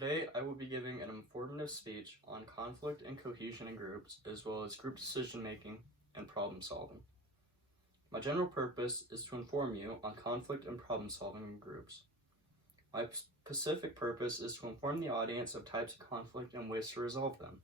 Today, I will be giving an informative speech on conflict and cohesion in groups, as well as group decision making and problem solving. My general purpose is to inform you on conflict and problem solving in groups. My specific purpose is to inform the audience of types of conflict and ways to resolve them.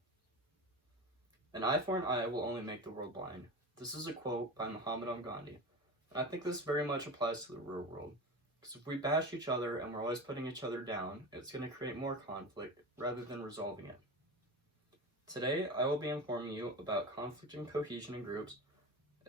An eye for an eye will only make the world blind. This is a quote by Mahatma Gandhi, and I think this very much applies to the real world. Because if we bash each other and we're always putting each other down, it's going to create more conflict rather than resolving it. Today, I will be informing you about conflict and cohesion in groups,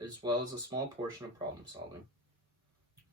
as well as a small portion of problem solving.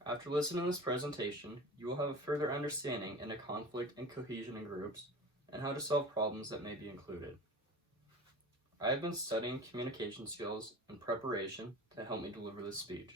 After listening to this presentation, you will have a further understanding into conflict and cohesion in groups and how to solve problems that may be included. I have been studying communication skills and preparation to help me deliver this speech.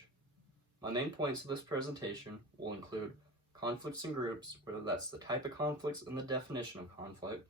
My main points of this presentation will include conflicts in groups, whether that's the type of conflicts and the definition of conflict,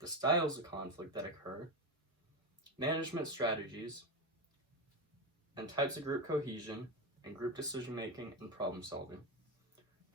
the styles of conflict that occur, management strategies, and types of group cohesion and group decision making and problem solving.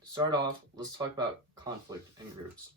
To start off, let's talk about conflict in groups.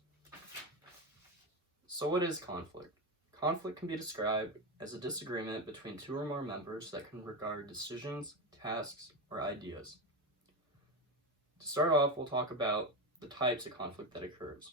So what is conflict? Conflict can be described as a disagreement between two or more members that can regard decisions, tasks, or ideas. To start off, we'll talk about the types of conflict that occurs.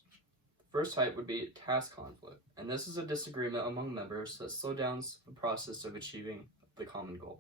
The first type would be task conflict, and this is a disagreement among members that slows down the process of achieving the common goal.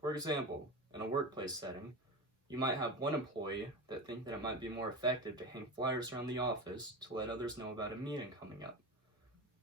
For example, in a workplace setting, you might have one employee that think that it might be more effective to hang flyers around the office to let others know about a meeting coming up,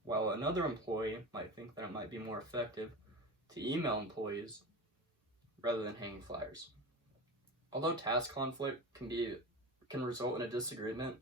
while another employee might think that it might be more effective to email employees rather than hanging flyers. Although task conflict can result in a disagreement,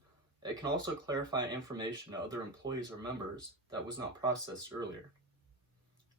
it can also clarify information to other employees or members that was not processed earlier.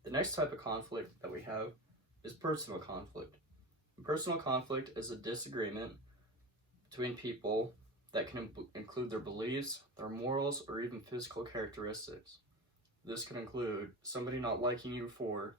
The next type of conflict that we have is personal conflict. Personal conflict is a disagreement between people that can include their beliefs, their morals, or even physical characteristics. This can include somebody not liking you for,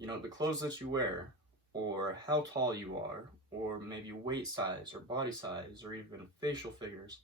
the clothes that you wear, or how tall you are, or maybe weight size, or body size, or even facial figures,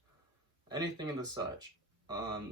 anything of the such.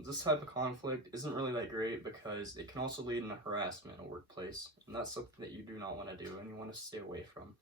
This type of conflict isn't really that great because it can also lead to harassment in a workplace, and that's something that you do not want to do and you want to stay away from.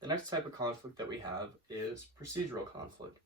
The next type of conflict that we have is procedural conflict.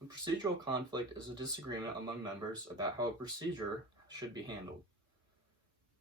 And procedural conflict is a disagreement among members about how a procedure should be handled.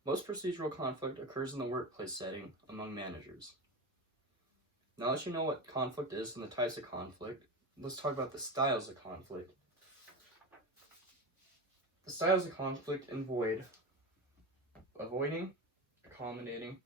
Most procedural conflict occurs in the workplace setting among managers. Now that you know what conflict is and the types of conflict, let's talk about the styles of conflict. The styles of conflict avoiding, accommodating,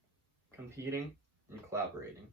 competing, and collaborating.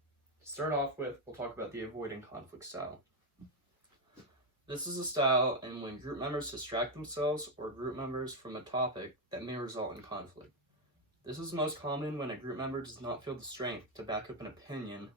To start off with, we'll talk about the avoiding conflict style. This is a style in when group members distract themselves or group members from a topic that may result in conflict. This is most common when a group member does not feel the strength to back up an opinion,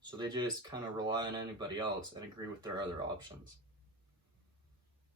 so they just kind of rely on anybody else and agree with their other options.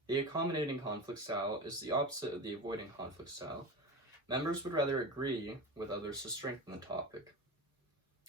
The accommodating conflict style is the opposite of the avoiding conflict style. Members would rather agree with others to strengthen the topic.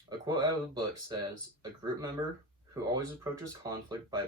A quote out of the book says, "A group member who always approaches conflict by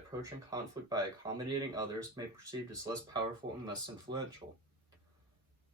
accommodating others may be perceived as less powerful and less influential."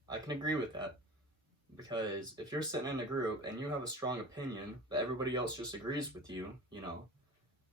I can agree with that, because if you're sitting in a group and you have a strong opinion, but everybody else just agrees with you,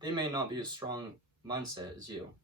they may not be as strong mindset as you.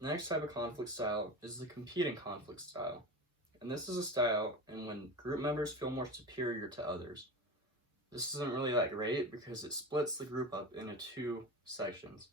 The next type of conflict style is the competing conflict style. And this is a style in when group members feel more superior to others. This isn't really that great because it splits the group up into two sections,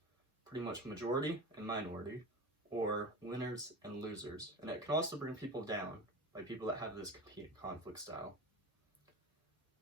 pretty much majority and minority, or winners and losers. And it can also bring people down, like people that have this competing conflict style.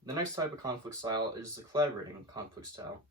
The next type of conflict style is the collaborating conflict style.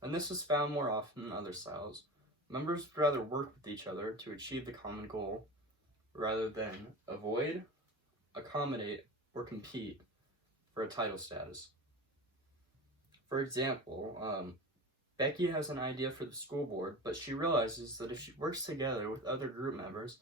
And this is found more often than other styles. Members would rather work with each other to achieve the common goal rather than avoid, accommodate, or compete for a title status. For example, Becky has an idea for the school board, but she realizes that if she works together with other group members,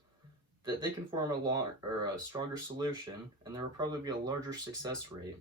that they can form a stronger solution, and there will probably be a larger success rate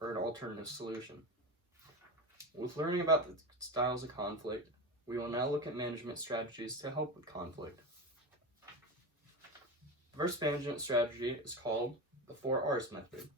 or an alternative solution. With learning about the styles of conflict, We will now look at management strategies to help with conflict. The first management strategy is called the 4Rs method.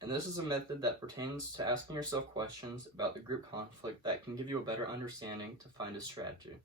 And this is a method that pertains to asking yourself questions about the group conflict that can give you a better understanding to find a strategy.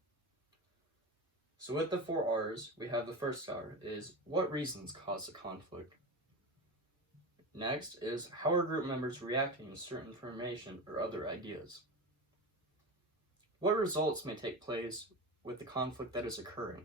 So with the 4Rs, we have the first R is what reasons cause the conflict. Next is how are group members reacting to certain information or other ideas. What results may take place with the conflict that is occurring?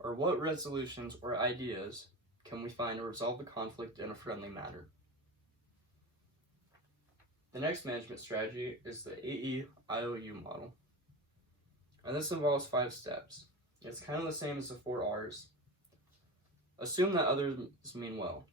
Or what resolutions or ideas can we find to resolve the conflict in a friendly manner? The next management strategy is the AE-IOU model. And this involves 5 steps. It's kind of the same as the 4Rs. Assume that others mean well.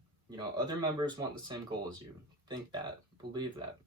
Other members want the same goal as you. Think that. Believe that.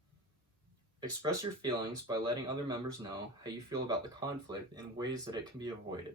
Express your feelings by letting other members know how you feel about the conflict in ways that it can be avoided.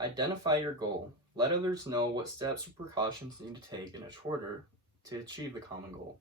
Identify your goal. Let others know what steps or precautions you need to take in order to achieve the common goal.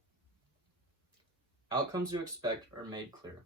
Outcomes you expect are made clear.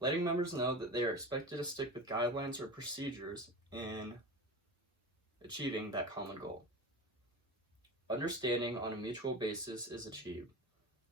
Letting members know that they are expected to stick with guidelines or procedures in achieving that common goal. Understanding on a mutual basis is achieved.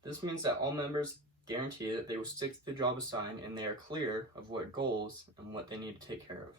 This means that all members guarantee that they will stick to the job assigned and they are clear of what goals and what they need to take care of.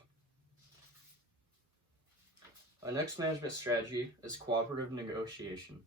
Our next management strategy is cooperative negotiation.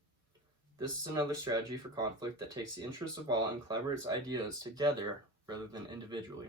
This is another strategy for conflict that takes the interests of all and collaborates ideas together rather than individually.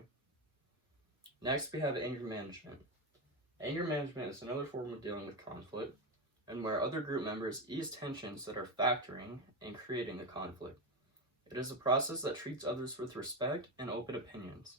Next, we have anger management. Anger management is another form of dealing with conflict and where other group members ease tensions that are factoring and creating the conflict. It is a process that treats others with respect and open opinions.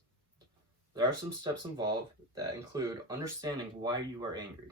There are some steps involved that include understanding why you are angry,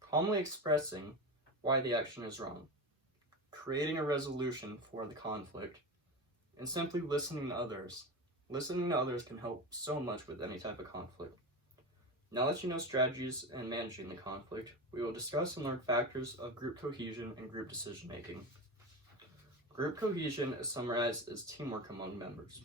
calmly expressing why the action is wrong, creating a resolution for the conflict, and simply listening to others. Listening to others can help so much with any type of conflict. Now that you know strategies in managing the conflict, we will discuss and learn factors of group cohesion and group decision making. Group cohesion is summarized as teamwork among members.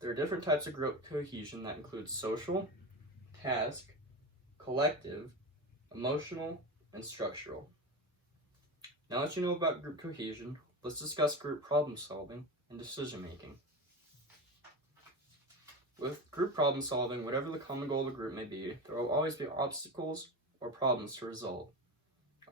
There are different types of group cohesion that include social, task, collective, emotional, and structural. Now that you know about group cohesion, let's discuss group problem solving and decision making. With group problem solving, whatever the common goal of the group may be, there will always be obstacles or problems to resolve.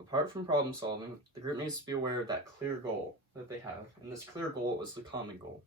Apart from problem solving, the group needs to be aware of that clear goal that they have, and this clear goal is the common goal.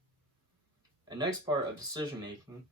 And next part of decision making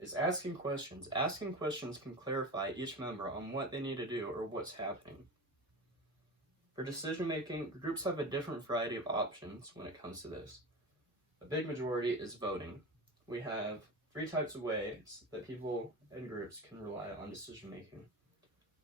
is asking questions. Asking questions can clarify each member on what they need to do or what's happening. For decision making, groups have a different variety of options when it comes to this. A big majority is voting. We have 3 types of ways that people and groups can rely on decision making.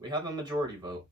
We have a majority vote,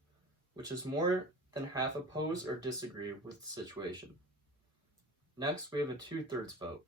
which is more than half oppose or disagree with the situation. Next, we have a 2/3 vote,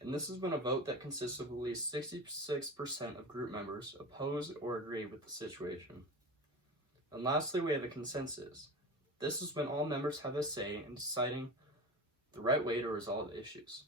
and this is when a vote that consists of at least 66% of group members oppose or agree with the situation. And lastly, we have a consensus. This is when all members have a say in deciding the right way to resolve issues.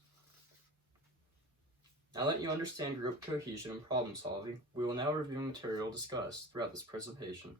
Now that you understand group cohesion and problem solving, we will now review material discussed throughout this presentation.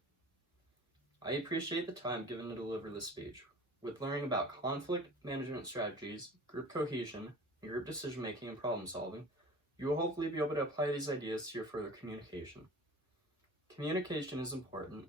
I appreciate the time given to deliver this speech. With learning about conflict management strategies, group cohesion, and group decision making and problem solving, you will hopefully be able to apply these ideas to your further communication. Communication is important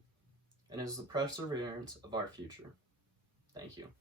and is the perseverance of our future. Thank you.